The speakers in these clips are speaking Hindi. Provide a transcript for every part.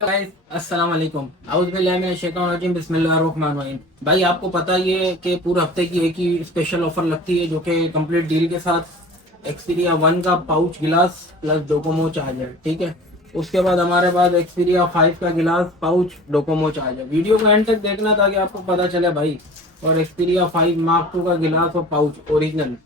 गाइस अस्सलाम वालेकुम। आउज़ बिल्लाहि मिनश शैतानिर रजीम, बिस्मिल्लाहिर रहमानिर रहीम। भाई आपको पता ही है कि पूरे हफ्ते की एक ही स्पेशल ऑफर लगती है जो कि कंप्लीट डील के साथ एक्सपीरिया 1 का पाउच गिलास प्लस डोकोमो चार्जर, ठीक है। उसके बाद हमारे पास एक्सपीरिया 5 का गिलास पाउच डोकोमो चार्जर। वीडियो को एंड तक देखना ताकि आपको पता चले भाई। और एक्सपीरिया 5 मार्क 2 का गिलास और पाउच ओरिजिनल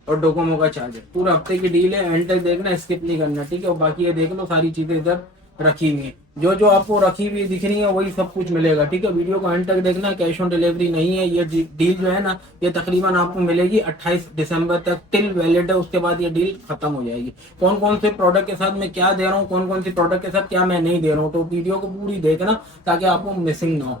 और डोकोमो का चार्जर, पूरे हफ्ते की डील है। एंड तक देखना, स्किप नहीं करना, ठीक है। और बाकी ये देख लो, सारी चीजें इधर रखी हुई है। जो जो आपको रखी हुई दिख रही है वही सब कुछ मिलेगा, ठीक है। वीडियो को एंड तक देखना। कैश ऑन डिलीवरी नहीं है। ये डील जो है ना, ये तकरीबन आपको मिलेगी 28 दिसंबर तक, टिल वैलिड है। उसके बाद ये डील खत्म हो जाएगी। कौन कौन से प्रोडक्ट के साथ मैं क्या दे रहा हूँ, कौन कौन सी प्रोडक्ट के साथ क्या मैं नहीं दे रहा हूँ, तो वीडियो को पूरी देखना ताकि आपको मिसिंग ना हो।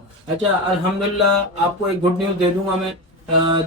अच्छा, अल्हम्दुलिल्लाह आपको एक गुड न्यूज़ दे दूंगा मैं।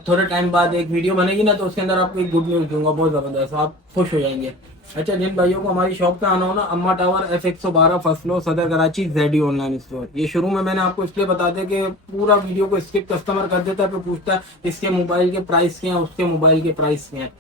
थोड़े टाइम बाद एक वीडियो बनेगी ना, तो उसके अंदर आपको एक गुड न्यूज़ दूंगा, बहुत ज़बरदस्त, आप खुश हो जाएंगे। अच्छा, जिन भाइयों को हमारी शॉप पे आना हो ना, अम्मा टावर F112 फर्स्ट फ्लोर, सदर कराची, ZD ऑनलाइन स्टोर। ये शुरू में मैंने आपको इसलिए बता दिया कि पूरा वीडियो को स्किप कस्टमर कर देता है, फिर पूछता है इसके मोबाइल के प्राइस क्या है, उसके मोबाइल के प्राइस क्या है।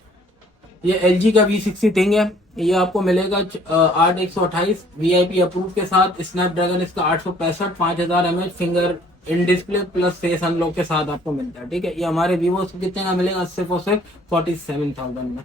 ये LG का V60 थिंग है। ये आपको मिलेगा 8128 VIP अप्रूव के साथ। स्नैपड्रैगन इसका 865 5000 mAh finger in display plus face unlock के साथ आपको मिलता है, ठीक है। ये हमारे वीवो को कितने का मिलेगा, सिर्फ और सिर्फ 47,000 में।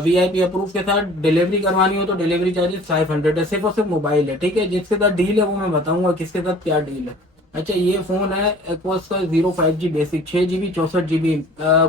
VIP अप्रूव के साथ डिलीवरी करवानी हो तो डिलीवरी चार्जेस 500 है। सिर्फ और सिर्फ मोबाइल है, ठीक है। जिसके साथ डील है वो मैं बताऊंगा किसके साथ क्या डील है। अच्छा, ये फोन है एक्वास का 05G बेसिक, 6 GB 64 GB।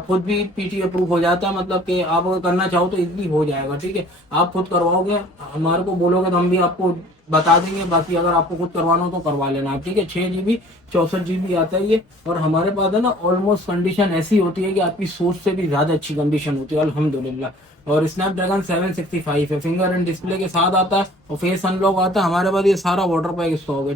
खुद भी PT अप्रूव हो जाता है, मतलब कि आप अगर करना चाहो तो इजीली हो जाएगा, ठीक है। आप खुद करवाओगे, हमारे को बोलोगे तो हम भी आपको बता देंगे। बाकी अगर आपको खुद करवाना हो तो करवा लेना आप, ठीक है। 6 GB 64 GB आता है ये। और हमारे पास है ना, ऑलमोस्ट कंडीशन ऐसी होती है कि आपकी सोच से भी ज्यादा अच्छी कंडीशन होती है, अल्हम्दुलिल्लाह। और स्नैपड्रैगन 765 है, फिंगर एंड डिस्प्ले के साथ आता है और फेस अनलॉक आता है। हमारे पास ये सारा वाटर पैक स्टॉक है,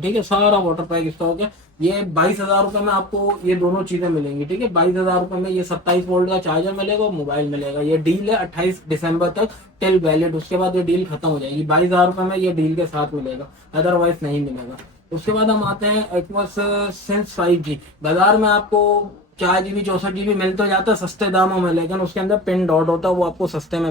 ठीक है, सारा वाटर पैक स्टॉक है। ये 22,000 रुपये में आपको ये दोनों चीजें मिलेंगी, ठीक है। 22,000 रुपये में ये 27 वोल्ट का चार्जर मिलेगा और मोबाइल मिलेगा। ये डील है 28 दिसंबर तक, टिल वैलिड। उसके बाद ये डील खत्म हो जाएगी। 22,000 रुपये में ये डील के साथ मिलेगा, अदरवाइज नहीं मिलेगा। उसके बाद हम आते हैं एक्वास सेंस 5G। बाजार में आपको 4 GB 64 GB मिल तो जाता है सस्ते दामों में, लेकिन उसके अंदर पिन डॉट होता है, वो आपको सस्ते में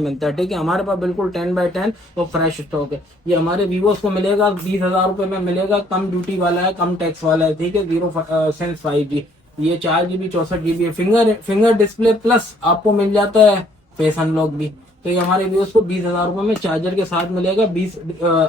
मिलता है, ठीक है। हमारे पास बिल्कुल 10x10 और फ्रेश स्टॉक है। ये हमारे वीवोस को मिलेगा 20,000 रुपये में मिलेगा, कम ड्यूटी वाला है, कम टैक्स वाला है, ठीक है। Zero sense 5G। ये 4 GB 64 GB है। फिंगर डिस्प्ले प्लस आपको मिल जाता है फेस अनलॉक भी। तो ये हमारे व्यूअर्स को 20,000 रुपये में चार्जर के साथ मिलेगा।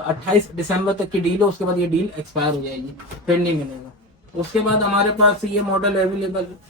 28 दिसंबर तक की डील है। उसके बाद ये डील एक्सपायर हो जाएगी, फिर नहीं मिलेगा। उसके बाद हमारे पास ये मॉडल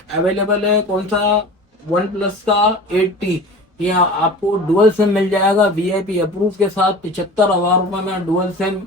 अवेलेबल है, कौन सा, वन प्लस का 8T। ये आपको डुअल सिम मिल जाएगा VIP अप्रूव के साथ। 75,000 रुपये में डुअल सिम,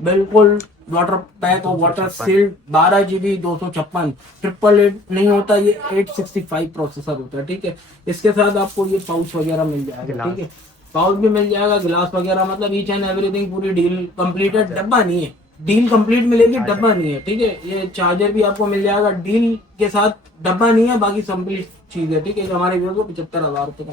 बिल्कुल वाटर पैक और वाटर सील्ड, 12 GB 256। 888 नहीं होता, ये 865 प्रोसेसर होता है, ठीक है। इसके साथ आपको ये पाउच वगैरह मिल जाएगा, ठीक है। पाउच भी मिल जाएगा, गिलास वगैरह, मतलब ईच एंड एवरीथिंग, पूरी डील कंप्लीटेड। डब्बा नहीं है, डील कंप्लीट मिलेगी, डब्बा नहीं है, ठीक है। ये चार्जर भी आपको मिल जाएगा डील के साथ, डब्बा नहीं है, बाकी कंप्लीट चीज है, ठीक है। हमारे व्यूअर्स को 75,000 रुपये का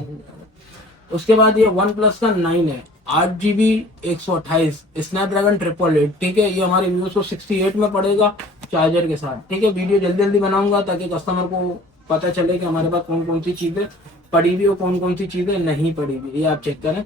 मिल जाएगा। उसके बाद ये वन प्लस का 9 है, 8 GB 128, स्नैपड्रैगन 888, ठीक है। ये हमारे व्यूअर्स को 68 में पड़ेगा चार्जर के साथ, ठीक है। वीडियो जल्दी जल्दी बनाऊंगा ताकि कस्टमर को पता चले कि हमारे पास कौन कौन सी चीजें पड़ी हुई और कौन कौन सी चीजें नहीं पड़ी हुई, ये आप चेक करें।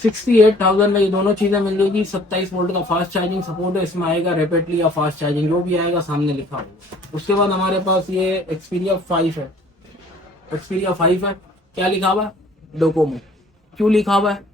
68,000 में ये दोनों चीजें मिल जाएगी। 27 वोल्ट का फास्ट चार्जिंग सपोर्ट है, इसमें आएगा रैपिडली या फास्ट चार्जिंग, जो भी आएगा सामने लिखा होगा। उसके बाद हमारे पास ये एक्सपीरिया 5 है। एक्सपीरिया 5 है, क्या लिखा हुआ है, डोकोमो। क्यों लिखा हुआ है,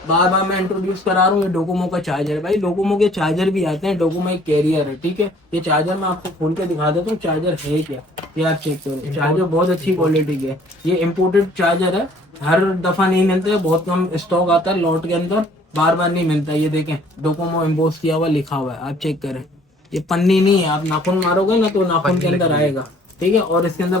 बार बार मैं इंट्रोड्यूस करा रहा हूँ, ये डोकोमो का चार्जर है भाई। डोकोमो के चार्जर भी आते हैं, डोकोमो एक कैरियर है, ठीक है। ये चार्जर मैं आपको खोल के दिखा देता हूँ, चार्जर है क्या, ये आप चेक करो। चार्जर बहुत अच्छी क्वालिटी के है, ये इम्पोर्टेड चार्जर है, हर दफा नहीं मिलते, बहुत कम स्टॉक आता है लॉट के अंदर, बार बार नहीं मिलता। ये देखें, डोकोमो एम्बोस किया हुआ लिखा हुआ है, आप चेक करें। ये पन्नी नहीं है, आप नाखून मारोगे ना तो नाखून के अंदर आएगा, ठीक है। और इसके अंदर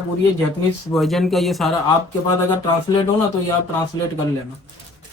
पूरी जैपनीज वर्जन का ये सारा, आपके पास अगर ट्रांसलेट हो ना तो ये आप ट्रांसलेट कर लेना,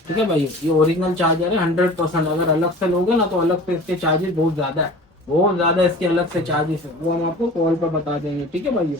ठीक है भाई। ये ओरिजिनल चार्जर है 100%। अगर अलग से लोगे ना तो अलग से इसके चार्जेस बहुत ज्यादा है, बहुत ज्यादा इसके अलग से चार्जेस है, वो हम आपको कॉल पर बता देंगे, ठीक है भाई।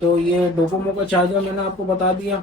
तो ये डोकोमो का चार्जर मैंने आपको बता दिया।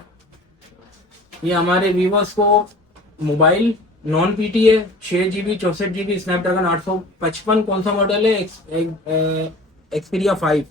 ये हमारे व्यूवर्स को मोबाइल नॉन PT है, 6 GB 64 GB स्नैपड्रैगन 855, कौन सा मॉडल है, एक्सपीरिया 5।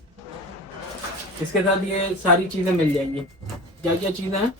इसके साथ ये सारी चीजें मिल जाएंगी। क्या क्या चीजें हैं,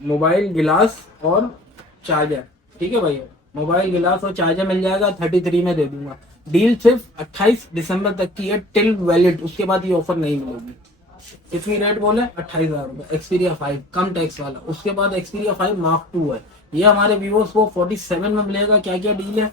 मोबाइल गिलास और चार्जर, ठीक है भाई। मोबाइल गिलास और चार्जर मिल जाएगा 33 में दे दूंगा। डील सिर्फ 28 दिसंबर तक की है, टिल वैलिड, उसके बाद ये ऑफर नहीं मिलेगी। कितनी रेट बोले? 28,000 रुपए। एक्सपीरिया 5 कम टैक्स वाला। उसके बाद एक्सपीरिया 5 मार्क 2 है, ये हमारे व्यूअर्स को 47 में मिलेगा। क्या क्या डील है?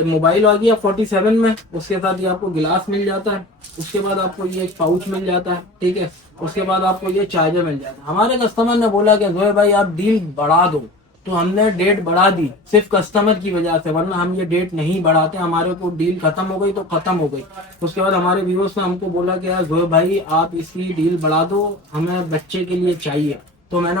मोबाइल आ गया 47 में, उसके साथ ये आपको गिलास मिल जाता है, उसके बाद आपको ये एक पाउच मिल जाता है, ठीक है, उसके बाद आपको ये चार्जर मिल जाता है। हमारे कस्टमर ने बोला कि जोए भाई आप डील बढ़ा दो, तो हमने डेट बढ़ा दी सिर्फ कस्टमर की वजह से, वरना हम ये डेट नहीं बढ़ाते। हमारे को डील खत्म हो गई तो खत्म हो गई। उसके बाद हमारे व्यूअर्स ने हमको बोला कि यार जोए भाई आप इसकी डील बढ़ा दो, हमें बच्चे के लिए चाहिए। तो मैंने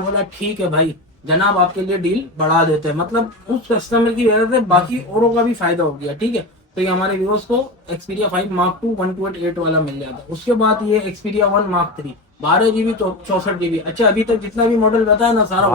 बोला ठीक है भाई जनाब, आपके लिए डील बढ़ा देते हैं। मतलब उस कस्टमर की वजह से बाकी औरों का भी फायदा हो गया, ठीक है। तो ये हमारे व्यूअर्स को एक्सपीरिया 5 मार्क 2 128 वाला मिल जाता है। उसके बाद ये एक्सपीरिया 1 मार्क 3 12 GB तो 64 GB। अच्छा अभी तक जितना भी मॉडल बताया ना सारा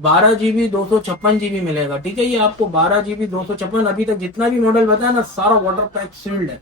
12 GB 256 GB मिलेगा, ठीक है। ये आपको 12 GB 256, अभी तक जितना भी मॉडल बताया ना सारा वाटर पैक सील्ड है।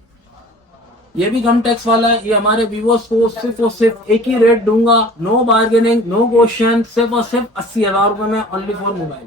ये भी कम टैक्स वाला है। ये हमारे व्यूअर्स को सिर्फ और सिर्फ एक ही रेट दूंगा, नो बार्गेनिंग नो क्वेश्चन, सिर्फ और सिर्फ 80,000 रुपए में ओनली फॉर मोबाइल।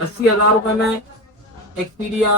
80,000 रुपए में एक्सपीरिया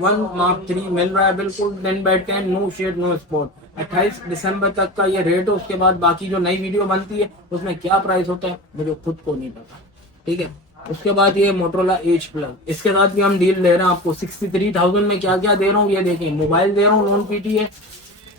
1 मार्क 3 मिल रहा है, बिल्कुल 10/10, नो शेड नो स्पॉट। 28 दिसंबर तक का ये रेट है। उसके बाद बाकी जो नई वीडियो बनती है उसमें क्या प्राइस होता है मुझे खुद को नहीं पता, ठीक है। उसके बाद ये मोटरोला एज प्लस, इसके साथ भी हम डील ले रहे हैं आपको। 63,000 में क्या क्या दे रहा हूँ ये देखें। मोबाइल दे रहा हूँ नॉन पीटीए,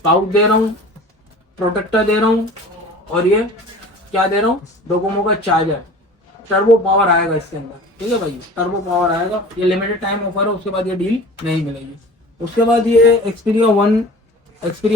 पाउच दे रहा हूँ, प्रोटेक्टर दे रहा हूँ, और ये क्या दे रहा हूँ, डोकोमो का चार्जर। टर्बो पावर आएगा इसके अंदर, ठीक है भाई, टर्बो पावर आएगा। ये लिमिटेड टाइम ऑफर है, उसके बाद ये डील नहीं मिलेगी। उसके बाद ये एक्सपीरिया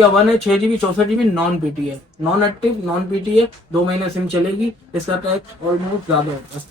1 है, 6 GB 64 GB नॉन पीटी है, नॉन एक्टिव नॉन पीटी है, 2 महीने सिम चलेगी। इसका टैक्स ऑलमोस्ट ज्यादा होता है।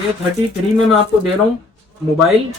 ये 33 में मैं आपको दे रहा हूँ मोबाइल,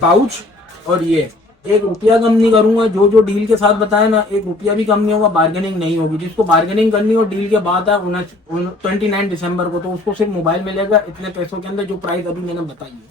पाउच, और ये 1 रुपया कम नहीं करूंगा। जो जो डील के साथ बताया ना 1 रुपया भी कम नहीं होगा, बार्गेनिंग नहीं होगी। जिसको बार्गेनिंग करनी हो डील के बाद है 29 दिसंबर को, तो उसको सिर्फ मोबाइल मिलेगा इतने पैसों के अंदर, जो प्राइस अभी मैंने बताई है,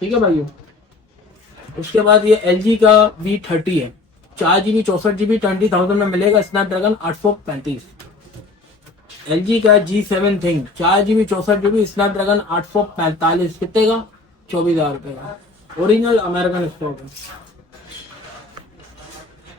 ठीक है भाई। उसके बाद ये LG का V30 है, 4 GB 64 GB 20,000 में मिलेगा, स्नैपड्रैगन 835। LG का G7 thing 4 GB 64 GB Snapdragon 845, कितने का? 24,000 रुपए का, ओरिजिनल अमेरिकन स्टॉक है।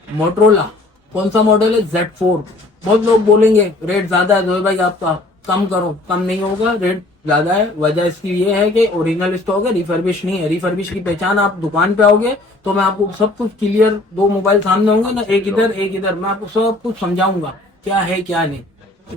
मोटरोला कौन सा मॉडल है? Z4। बहुत लोग बोलेंगे रेट ज्यादा है तो भाई आपका कम करो, कम नहीं होगा, रेट ज्यादा है। वजह इसकी ये है कि ओरिजिनल स्टॉक है, रिफर्बिश नहीं है। रिफर्बिश की पहचान आप दुकान पे आओगे तो मैं आपको सब कुछ क्लियर, 2 मोबाइल सामने होंगे ना, एक इधर एक इधर, मैं आपको सब कुछ समझाऊंगा क्या है क्या नहीं।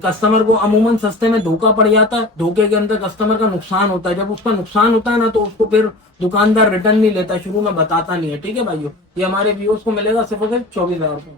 कस्टमर को अमूमन सस्ते में धोखा पड़ जाता है, धोखे के अंदर कस्टमर का नुकसान होता है। जब उसका नुकसान होता है ना तो उसको फिर दुकानदार रिटर्न नहीं लेता, शुरू में बताता नहीं है, ठीक है भाइयों। ये हमारे व्यूअर्स को मिलेगा सिर्फ 24,000 रुपए।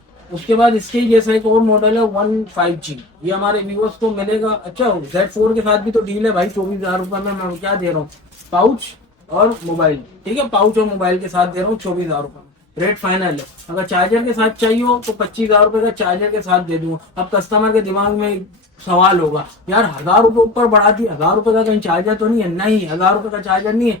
उसके बाद इसके जैसा एक और मॉडल है 15G, ये हमारे व्यूअर्स को मिलेगा। अच्छा Z4 के साथ भी तो डील है भाई, 24,000 रुपए में मैं क्या दे रहा हूँ, पाउच और मोबाइल, ठीक है, पाउच और मोबाइल के साथ दे रहा हूँ 24,000 रुपए। रेट फाइनल है। अगर चार्जर के साथ चाहिए हो तो 25,000 रुपए का चार्जर के साथ दे दूंगा। अब कस्टमर के दिमाग में सवाल होगा यार 1,000 रुपए ऊपर बढ़ा दी, 1,000 रुपए का कहीं चार्जर तो नहीं है? नहीं, 1,000 रुपए का चार्जर नहीं है,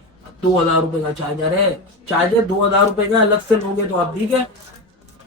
2,000 रुपए का चार्जर है। चार्जर 2,000 रुपए का अलग से लोगे तो आप, ठीक है।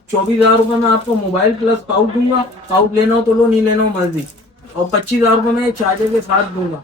24,000 रुपए में आपको मोबाइल प्लस पाउच दूंगा, पाउच लेना हो तो लो, नहीं लेना हो मर्जी, और 25,000 रुपए में चार्जर के साथ दूंगा,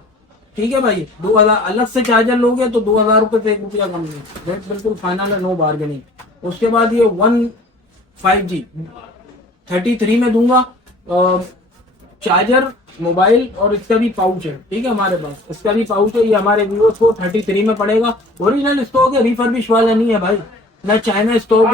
ठीक है भाई। 2,000 अलग से चार्जर लोगे तो 2,000 रुपए से 1 रुपया कम नहीं, रेट बिल्कुल फाइनल है, नो बार्गेनिंग। उसके बाद ये 15G 33 में दूंगा, चार्जर मोबाइल और इसका भी पाउच है, ठीक है, हमारे पास इसका भी पाउच है। ये हमारे व्यूअर्स को 33 में पड़ेगा। ओरिजिनल स्टॉक है, रिफर्बिश वाला नहीं है भाई, ना चाइना स्टॉक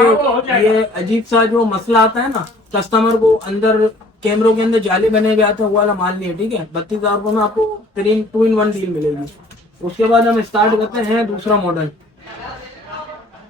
है। ये अजीब सा जो मसला आता है ना, कस्टमर को अंदर कैमरों के अंदर जाले बने हुए आते हैं, वो वाला माल नहीं है, ठीक है। 32,000 रुपये में आपको 2-in-1 डील मिलेगी। उसके बाद हम स्टार्ट करते हैं दूसरा मॉडल।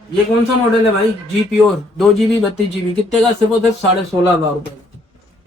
ये कौन सा मॉडल है भाई? G प्योर 2 GB 32 GB, कितने का? सिर्फ और सिर्फ 16,500 रुपए।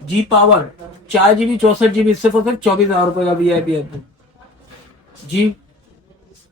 G पावर 4 GB 64 GB, सिर्फ और सिर्फ 24,000 रुपए का VIP है।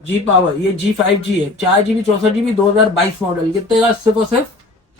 जी पावर ये G5G है, 4 GB 64 GB 2022 मॉडल, कितने का? सिर्फ और सिर्फ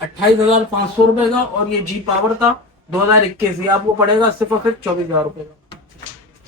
28,500 रुपए का। और ये G पावर था 2021, ये आपको पड़ेगा सिर्फ और सिर्फ 24,000 रुपए का,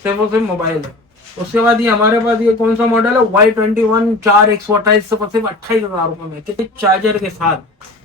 सिर्फ और सिर्फ मोबाइल है। उसके बाद ये हमारे पास ये कौन सा मॉडल है? Y21 4 128, सिर्फ 28,000 रुपए में, कितने? चार्जर के साथ,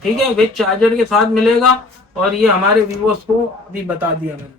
ठीक है, विद चार्जर के साथ मिलेगा। और ये हमारे व्यूअर्स को भी बता दिया मैंने।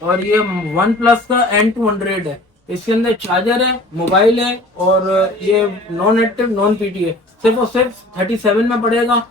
और ये वन प्लस का N200 है, इसके अंदर चार्जर है, मोबाइल है और ये नॉन एक्टिव नॉन पीटी है। सिर्फ और सिर्फ 37 में पड़ेगा।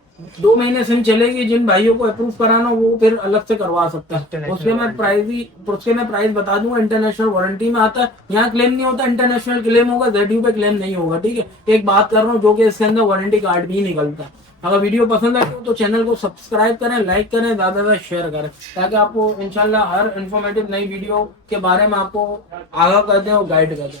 2 महीने सिम चलेगी। जिन भाइयों को अप्रूव कराना वो फिर अलग से करवा सकता है। उसके मैं प्राइस बता दूंगा। इंटरनेशनल वारंटी में आता है। यहाँ क्लेम नहीं होता, इंटरनेशनल क्लेम होगा, ZU पे क्लेम नहीं होगा। ठीक है, एक बात कर रहा हूँ जो कि इसके अंदर वारंटी कार्ड भी निकलता है। अगर वीडियो पसंद आए तो चैनल को सब्सक्राइब करें, लाइक करें, ज्यादा से ज्यादा शेयर करें, ताकि आपको इंशाल्लाह हर इन्फॉर्मेटिव नई वीडियो के बारे में आपको आगाह कर दें और गाइड कर दें।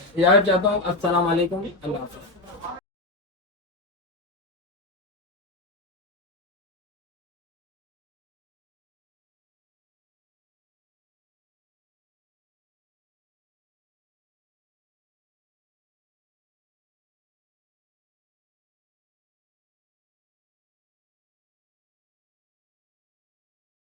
इजाजत चाहता हूँ। अस्सलाम वालेकुम, अल्लाह हाफ़िज़।